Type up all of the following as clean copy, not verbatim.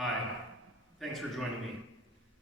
Hi, thanks for joining me.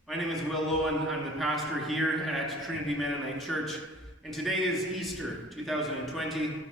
My name is Will Lowen. I'm the pastor here at Trinity Mennonite Church, and today is Easter 2020.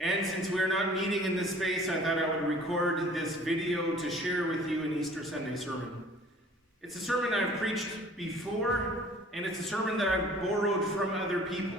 And since we're not meeting in this space, I thought I would record this video to share with you an Easter Sunday sermon. It's a sermon I've preached before, and it's a sermon that I've borrowed from other people.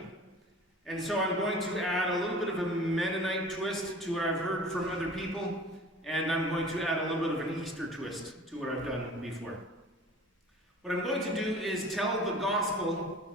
And so I'm going to add a little bit of a Mennonite twist to what I've heard from other people, and I'm going to add a little bit of an Easter twist to what I've done before. What I'm going to do is tell the gospel,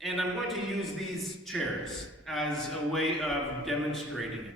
and I'm going to use these chairs as a way of demonstrating it.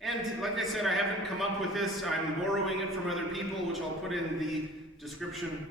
And like I said, I haven't come up with this. I'm borrowing it from other people, which I'll put in the description.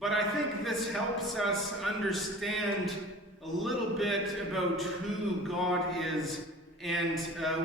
But I think this helps us understand a little bit about who God is and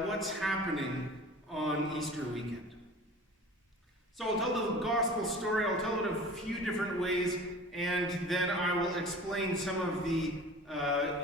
what's happening on Easter weekend. So I'll tell the gospel story, I'll tell it a few different ways, and then I will explain some of the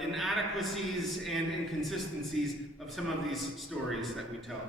inadequacies and inconsistencies of some of these stories that we tell.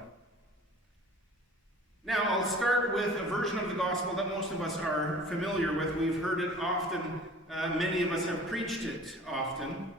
Now I'll start with a version of the gospel that most of us are familiar with. We've heard it often, many of us have preached it often,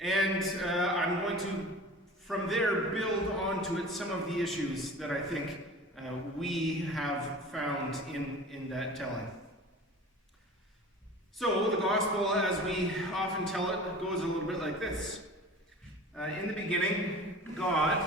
and I'm going to from there build onto it some of the issues that I think we have found in that telling. So the gospel, as we often tell it, goes a little bit like this. In the beginning, God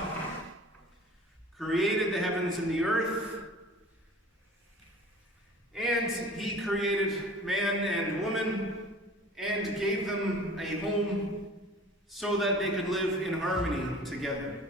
created the heavens and the earth, and he created man and woman and gave them a home so that they could live in harmony together.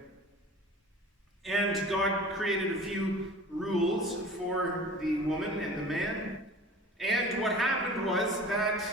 And God created a few rules for the woman and the man. And what happened was that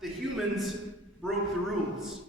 the humans broke the rules.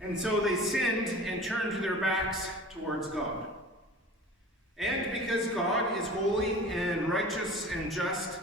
And so they sinned and turned their backs towards God. And because God is holy and righteous and just,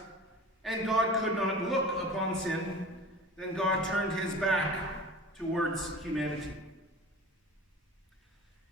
and God could not look upon sin, then God turned his back towards humanity.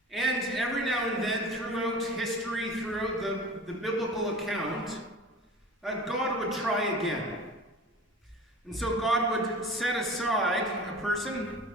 And every now and then throughout history, throughout the biblical account, God would try again. And so God would set aside a person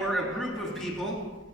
or a group of people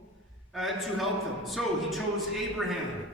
to help them. So he chose Abraham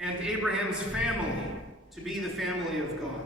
and Abraham's family to be the family of God.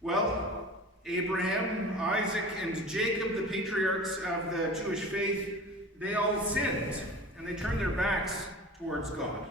Well, Abraham, Isaac, and Jacob, the patriarchs of the Jewish faith, they all sinned, and they turned their backs towards God.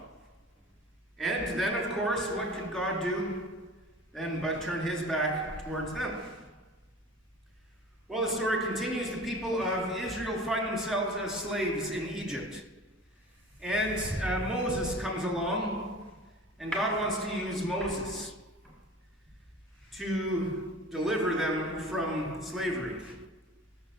And then, of course, what could God do then but turn his back towards them? Well, the story continues. The people of Israel find themselves as slaves in Egypt. And Moses comes along, and God wants to use Moses to deliver them from slavery.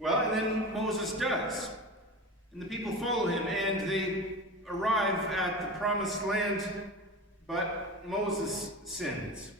Well, and then Moses does. And the people follow him, and they arrive at the promised land, but Moses sins.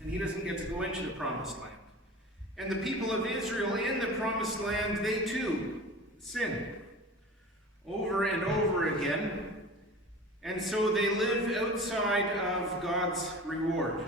And he doesn't get to go into the promised land. And the people of Israel in the promised land, they too sin over and over again. And so they live outside of God's reward.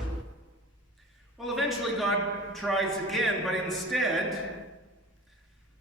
Well, eventually God tries again, but instead,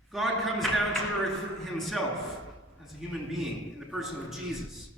God comes down to earth himself as a human being in the person of Jesus.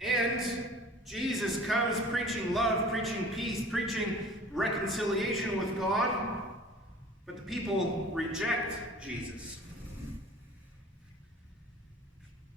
And Jesus comes preaching love, preaching peace, preaching reconciliation with God, but the people reject Jesus.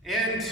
And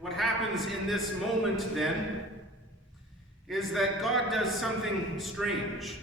what happens in this moment then is that God does something strange.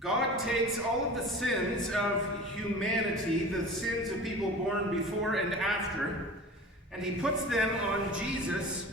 God takes all of the sins of humanity, the sins of people born before and after, and he puts them on Jesus,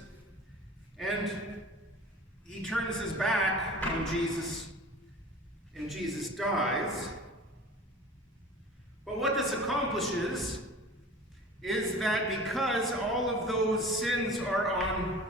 and he turns his back on Jesus, and Jesus dies. But what this accomplishes is that because all of those sins are on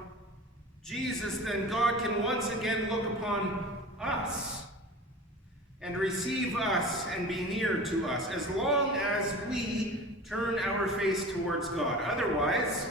Jesus, then God can once again look upon us and receive us and be near to us, as long as we turn our face towards God. Otherwise,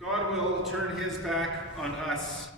God will turn his back on us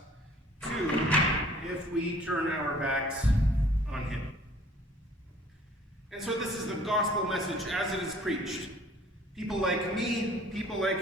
too if we turn our backs on him. And so this is the gospel message as it is preached. People like me, people like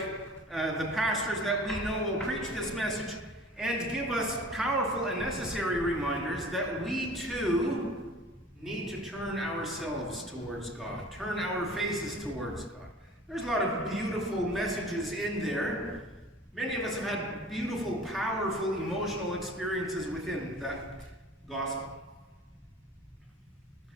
the pastors that we know will preach this message and give us powerful and necessary reminders that we too need to turn ourselves towards God, turn our faces towards God. There's a lot of beautiful messages in there. Many of us have had beautiful, powerful, emotional experiences within that gospel.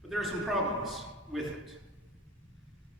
But there are some problems with it.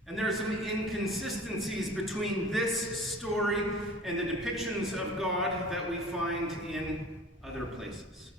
And there are some inconsistencies between this story and the depictions of God that we find in other places.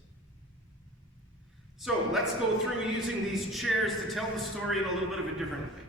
So let's go through using these chairs to tell the story in a little bit of a different way.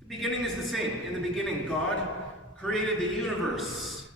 The beginning is the same. In the beginning, God created the universe,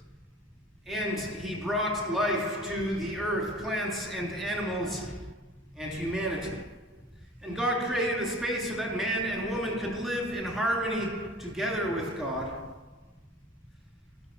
and he brought life to the earth, plants and animals and humanity. And God created a space so that man and woman could live in harmony together with God.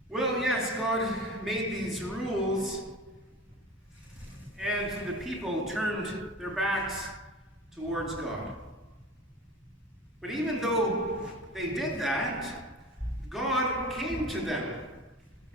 Well, yes, God made these rules, and the people turned their backs towards God. But even though they did that, God came to them,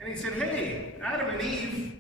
and he said, "Hey, Adam and Eve,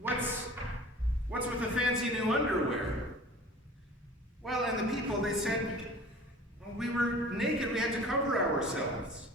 what's with the fancy new underwear?" Well, and the people, they said, "Well, we were naked, we had to cover ourselves."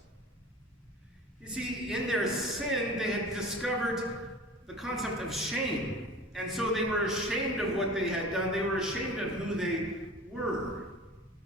You see, in their sin, they had discovered the concept of shame. And so they were ashamed of what they had done. They were ashamed of who they were.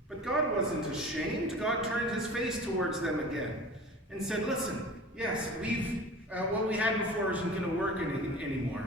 But God wasn't ashamed. God turned his face towards them again and said, "Listen, yes, what we had before isn't going to work anymore.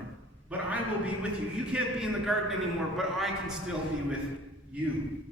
But I will be with you. You can't be in the garden anymore, but I can still be with you."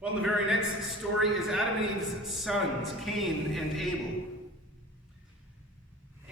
Well, the very next story is Adam and Eve's sons, Cain and Abel.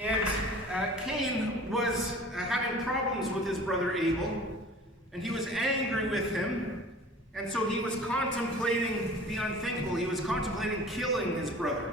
And Cain was having problems with his brother Abel, and he was angry with him, and so he was contemplating the unthinkable. He was contemplating killing his brother.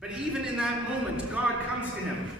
But even in that moment, God comes to him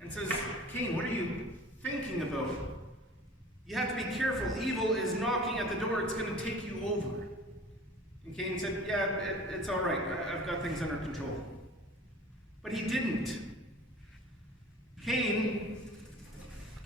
and says, "Cain, what are you thinking about? You have to be careful. Evil is knocking at the door. It's going to take you over." And Cain said, "Yeah, it's all right. I've got things under control." But he didn't. Cain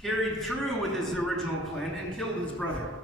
carried through with his original plan and killed his brother.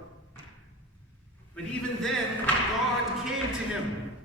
But even then, God came to him.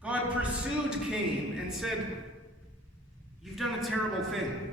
God pursued Cain and said, "You've done a terrible thing.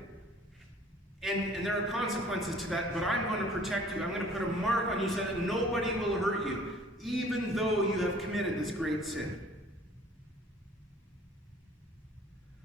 And there are consequences to that, but I'm going to protect you. I'm going to put a mark on you so that nobody will hurt you, even though you have committed this great sin."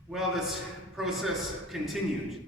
Well, this process continued.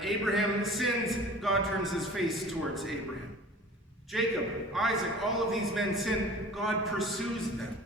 Abraham sins, God turns his face towards Abraham. Jacob, Isaac, all of these men sin, God pursues them.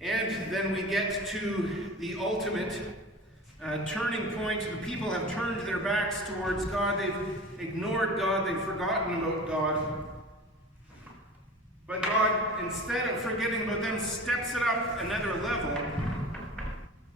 And then we get to the ultimate turning point. The people have turned their backs towards God. They've ignored God. They've forgotten about God. But God, instead of forgetting about them, steps it up another level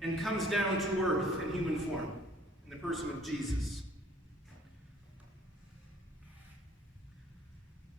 and comes down to earth in human form, in the person of Jesus.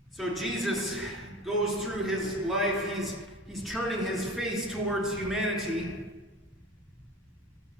So Jesus goes through his life. He's turning his face towards humanity.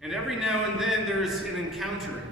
And every now and then there's an encounter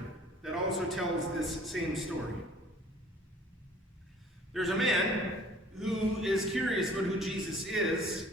that also tells this same story. There's a man who is curious about who Jesus is,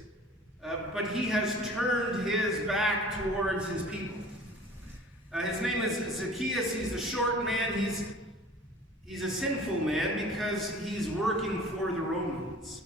but he has turned his back towards his people. His name is Zacchaeus. He's a short man. He's a sinful man because he's working for the Romans.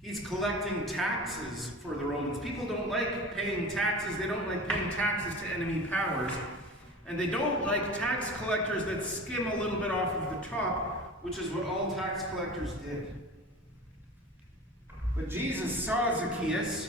He's collecting taxes for the Romans. People don't like paying taxes. They don't like paying taxes to enemy powers. And they don't like tax collectors that skim a little bit off of the top, which is what all tax collectors did. But Jesus saw Zacchaeus,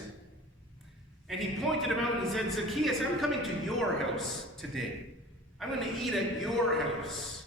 and he pointed him out and said, "Zacchaeus, I'm coming to your house today. I'm going to eat at your house."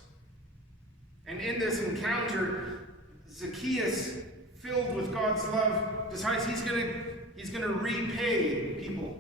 And in this encounter, Zacchaeus filled with God's love, decides he's going to repay people.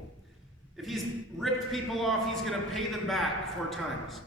If he's ripped people off, he's going to pay them back 4 times.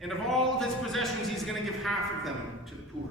And of all of his possessions, he's going to give half of them to the poor.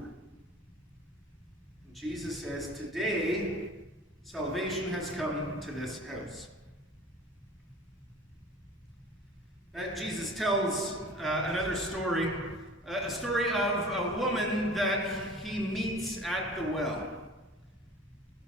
And Jesus says, today, salvation has come to this house. Jesus tells another story, a story of a woman that he meets at the well.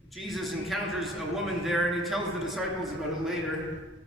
Jesus encounters a woman there, and he tells the disciples about it later.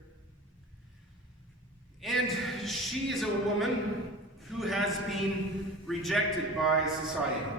And she is a woman who has been rejected by society.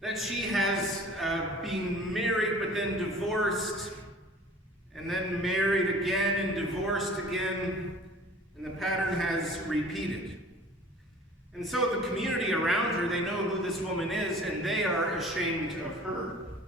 That she has been married but then divorced, and then married again and divorced again, and the pattern has repeated. And so the community around her, they know who this woman is, and they are ashamed of her.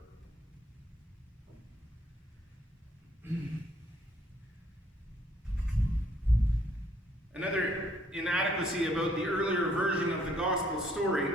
Another inadequacy about the earlier version of the gospel story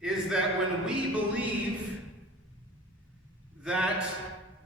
is that when we believe that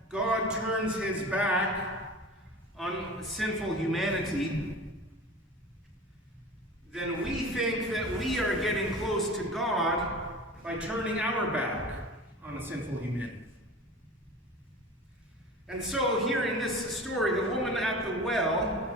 God turns his back on sinful humanity, then we think that we are getting close to God by turning our back on a sinful humanity. And so here in this story, the woman at the well,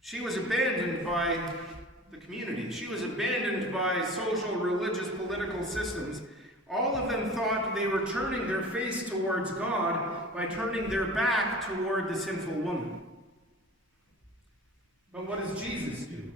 she was abandoned by the community. She was abandoned by social, religious, political systems. All of them thought they were turning their face towards God by turning their back toward the sinful woman. But what does Jesus do?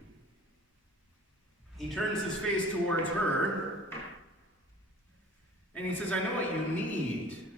He turns his face towards her, and he says, I know what you need.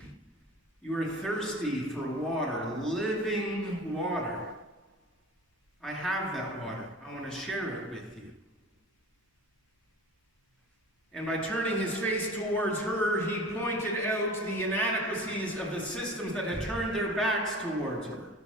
You are thirsty for water, living water. I have that water. I want to share it with you. And by turning his face towards her, he pointed out the inadequacies of the systems that had turned their backs towards her.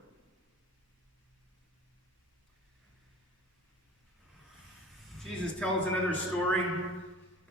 Jesus tells another story,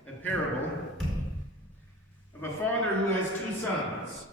a parable, of a father who has 2 sons.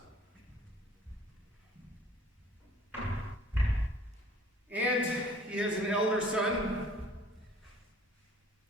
And he has an elder son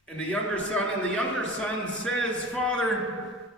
and a younger son, and the younger son says, Father,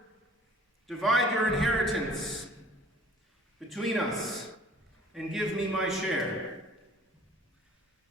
divide your inheritance between us and give me my share.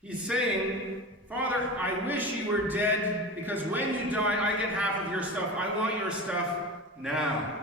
He's saying, Father, I wish you were dead, because when you die, I get half of your stuff. I want your stuff now.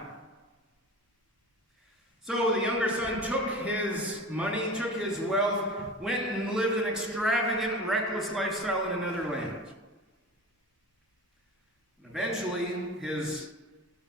So the younger son took his money, took his wealth, went and lived an extravagant, reckless lifestyle in another land. And eventually, his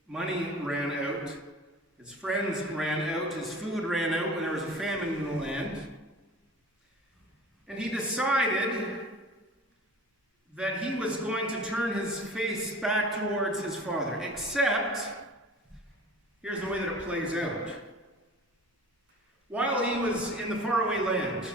money ran out, his friends ran out, his food ran out when there was a famine in the land. And he decided that he was going to turn his face back towards his father. Except, here's the way that it plays out. While he was in the faraway land,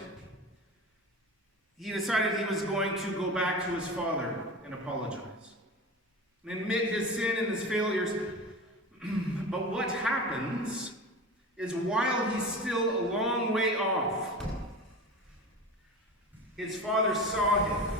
he decided he was going to go back to his father and apologize and admit his sin and his failures. But what happens is while he's still a long way off, his father saw him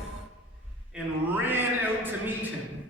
and ran out to meet him.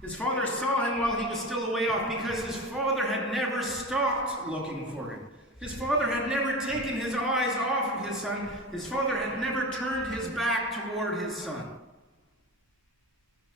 His father saw him while he was still a way off because his father had never stopped looking for him. His father had never taken his eyes off of his son. His father had never turned his back toward his son.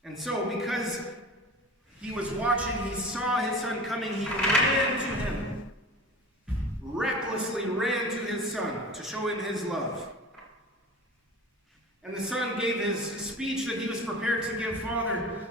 And so, because he was watching, he saw his son coming, he ran to him, recklessly ran to his son to show him his love. And the son gave his speech that he was prepared to give, Father,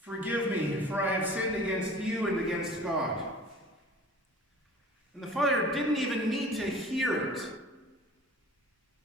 forgive me, for I have sinned against you and against God. And the father didn't even need to hear it.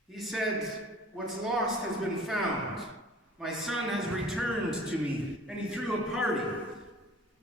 He said, what's lost has been found. My son has returned to me. And he threw a party.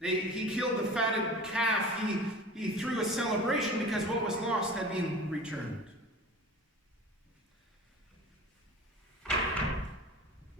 He killed the fatted calf. He threw a celebration because what was lost had been returned.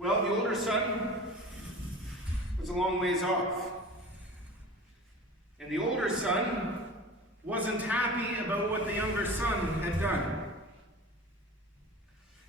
Well, the older son was a long ways off. And the older son wasn't happy about what the younger son had done.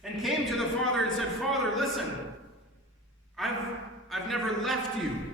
And came to the father and said, "Father, listen, I've never left you.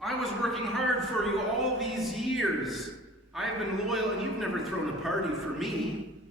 I was working hard for you all these years. I've been loyal, and you've never thrown a party for me."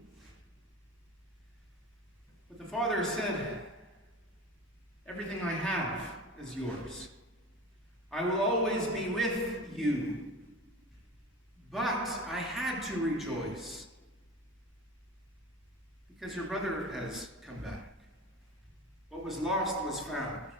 But the father said, "Everything I have is yours. I will always be with you. But I had to rejoice because your brother has come back. What was lost was found."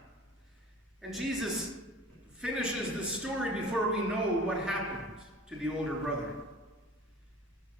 And Jesus finishes the story before we know what happened to the older brother.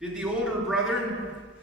Did the older brother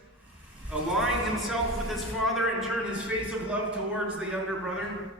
align himself with his father and turn his face of love towards the younger brother?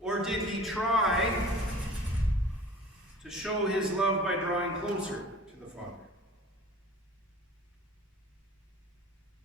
Or did he try to show his love by drawing closer to the father?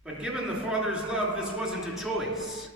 But given the father's love, this wasn't a choice.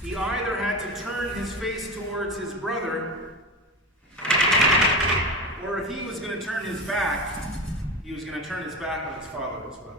He either had to turn his face towards his brother, or if he was going to turn his back, he was going to turn his back on his father as well.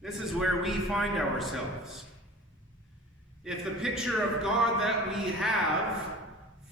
This is where we find ourselves. If the picture of God that we have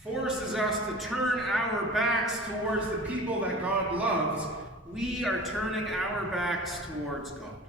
forces us to turn our backs towards the people that God loves, we are turning our backs towards God.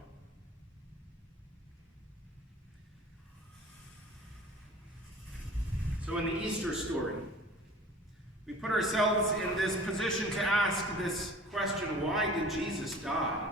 So in the Easter story, we put ourselves in this position to ask this question: why did Jesus die?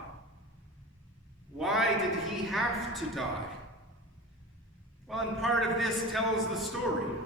Why did he have to die? Well, and part of this tells the story.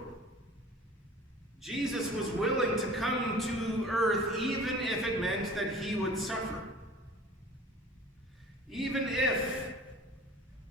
Jesus was willing to come to earth even if it meant that he would suffer. Even if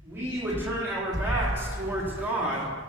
we would turn our backs towards God,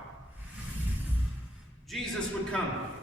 Jesus would come.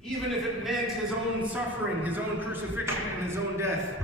Even if it meant his own suffering, his own crucifixion, and his own death,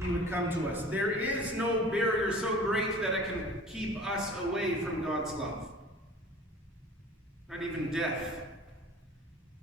he would come to us. There is no barrier so great that it can keep us away from God's love. Not even death.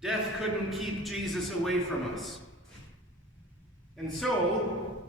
Death couldn't keep Jesus away from us. And so,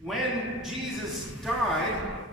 when Jesus died,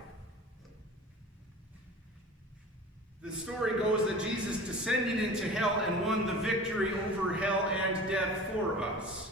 the story goes that Jesus descended into hell and won the victory over hell and death for us.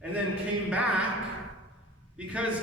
And then came back because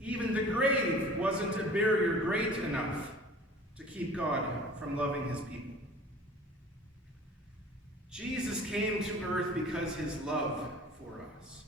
even the grave wasn't a barrier great enough to keep God from loving his people. Jesus came to earth because his love for us.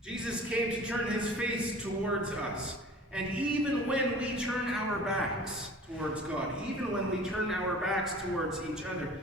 Jesus came to turn his face towards us. And even when we turn our backs towards God, even when we turn our backs towards each other,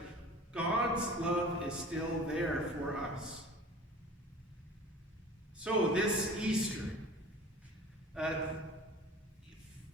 God's love is still there for us. So this Easter,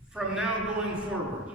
from now going forward,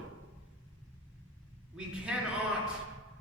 we cannot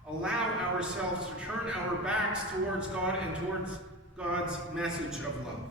allow ourselves to turn our backs towards God and towards God's message of love.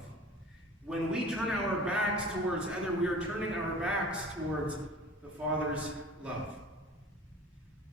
When we turn our backs towards other, we are turning our backs towards the Father's love.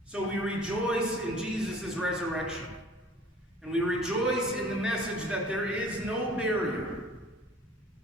So we rejoice in Jesus' resurrection. And we rejoice in the message that there is no barrier.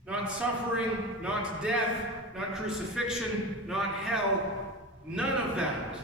Not suffering, not death, not crucifixion, not hell. None of that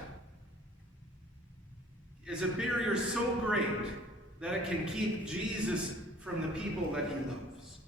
is a barrier so great that it can keep Jesus from the people that he loves.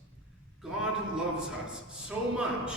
God loves us so much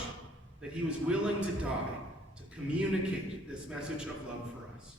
that he was willing to die to communicate this message of love for us.